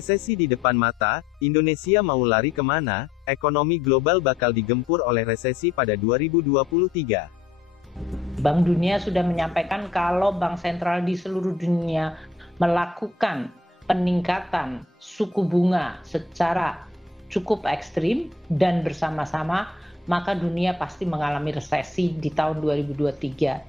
Resesi di depan mata, Indonesia mau lari kemana? Ekonomi global bakal digempur oleh resesi pada 2023. Bank Dunia sudah menyampaikan kalau bank sentral di seluruh dunia melakukan peningkatan suku bunga secara cukup ekstrim dan bersama-sama, maka dunia pasti mengalami resesi di tahun 2023.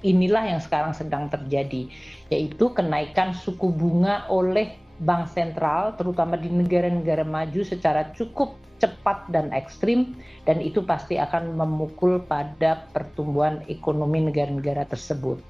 Inilah yang sekarang sedang terjadi, yaitu kenaikan suku bunga oleh bank sentral, terutama di negara-negara maju secara cukup cepat dan ekstrim, dan itu pasti akan memukul pada pertumbuhan ekonomi negara-negara tersebut.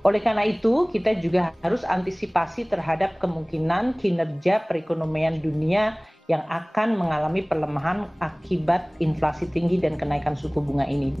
Oleh karena itu, kita juga harus antisipasi terhadap kemungkinan kinerja perekonomian dunia yang akan mengalami pelemahan akibat inflasi tinggi dan kenaikan suku bunga ini.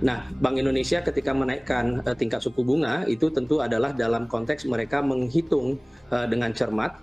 Nah, Bank Indonesia ketika menaikkan tingkat suku bunga itu tentu adalah dalam konteks mereka menghitung dengan cermat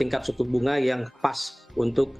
tingkat suku bunga yang pas untuk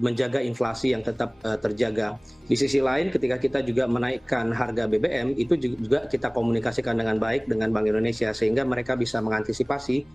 menjaga inflasi yang tetap terjaga. Di sisi lain, ketika kita juga menaikkan harga BBM, itu juga kita komunikasikan dengan baik dengan Bank Indonesia sehingga mereka bisa mengantisipasi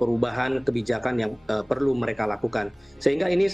perubahan kebijakan yang perlu mereka lakukan. Sehingga ini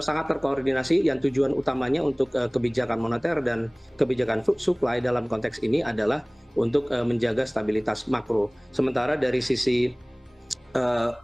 sangat terkoordinasi, yang tujuan utamanya untuk kebijakan moneter dan kebijakan supply dalam konteks ini adalah untuk menjaga stabilitas makro. Sementara dari sisi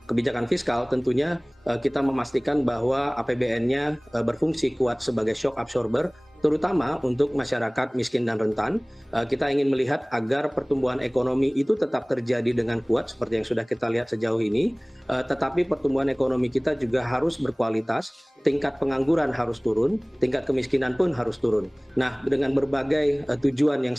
kebijakan fiskal tentunya kita memastikan bahwa APBN-nya berfungsi kuat sebagai shock absorber, terutama untuk masyarakat miskin dan rentan. Kita ingin melihat agar pertumbuhan ekonomi itu tetap terjadi dengan kuat seperti yang sudah kita lihat sejauh ini, tetapi pertumbuhan ekonomi kita juga harus berkualitas, tingkat pengangguran harus turun, tingkat kemiskinan pun harus turun. Nah, dengan berbagai tujuan yang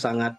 sangat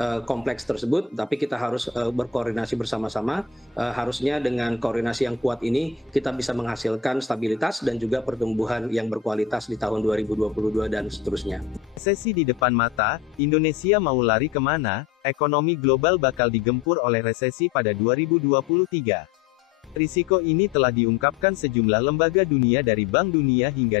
kompleks tersebut, tapi kita harus berkoordinasi bersama-sama. Harusnya dengan koordinasi yang kuat ini kita bisa menghasilkan stabilitas dan juga pertumbuhan yang berkualitas di tahun 2022 dan seterusnya. Resesi di depan mata, Indonesia mau lari kemana? Ekonomi global bakal digempur oleh resesi pada 2023. Risiko ini telah diungkapkan sejumlah lembaga dunia dari Bank Dunia hingga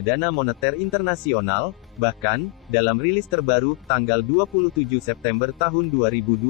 Dana Moneter Internasional. Bahkan, dalam rilis terbaru, tanggal 27 September tahun 2022,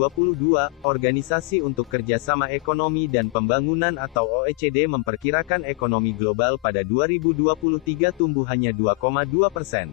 Organisasi untuk Kerjasama Ekonomi dan Pembangunan atau OECD memperkirakan ekonomi global pada 2023 tumbuh hanya 2,2%.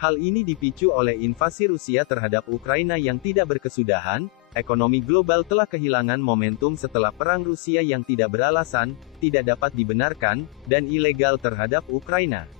Hal ini dipicu oleh invasi Rusia terhadap Ukraina yang tidak berkesudahan. Ekonomi global telah kehilangan momentum setelah perang Rusia yang tidak beralasan, tidak dapat dibenarkan, dan ilegal terhadap Ukraina.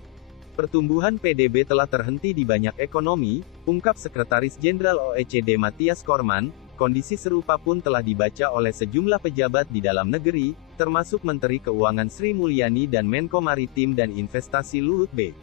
Pertumbuhan PDB telah terhenti di banyak ekonomi, ungkap Sekretaris Jenderal OECD Mathias Cormann. Kondisi serupa pun telah dibaca oleh sejumlah pejabat di dalam negeri, termasuk Menteri Keuangan Sri Mulyani dan Menko Maritim dan Investasi Luhut B.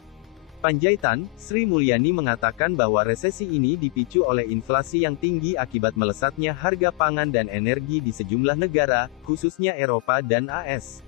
Panjaitan. Sri Mulyani mengatakan bahwa resesi ini dipicu oleh inflasi yang tinggi akibat melesatnya harga pangan dan energi di sejumlah negara, khususnya Eropa dan AS.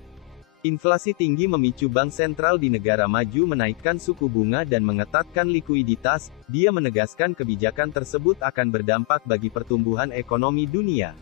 Inflasi tinggi memicu bank sentral di negara maju menaikkan suku bunga dan mengetatkan likuiditas. Dia menegaskan kebijakan tersebut akan berdampak bagi pertumbuhan ekonomi dunia.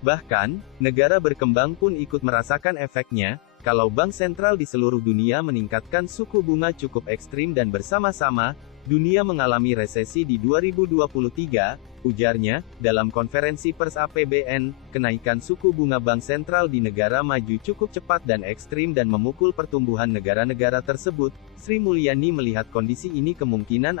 Bahkan, negara berkembang pun ikut merasakan efeknya. Kalau bank sentral di seluruh dunia meningkatkan suku bunga cukup ekstrim dan bersama-sama, dunia mengalami resesi di 2023, ujarnya, dalam konferensi pers APBN, kenaikan suku bunga bank sentral di negara maju cukup cepat dan ekstrim dan memukul pertumbuhan negara-negara tersebut. Sri Mulyani melihat kondisi ini kemungkinan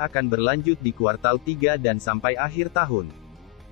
akan berlanjut di kuartal 3 dan sampai akhir tahun.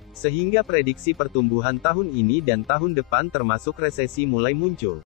Sehingga prediksi pertumbuhan tahun ini dan tahun depan termasuk resesi mulai muncul.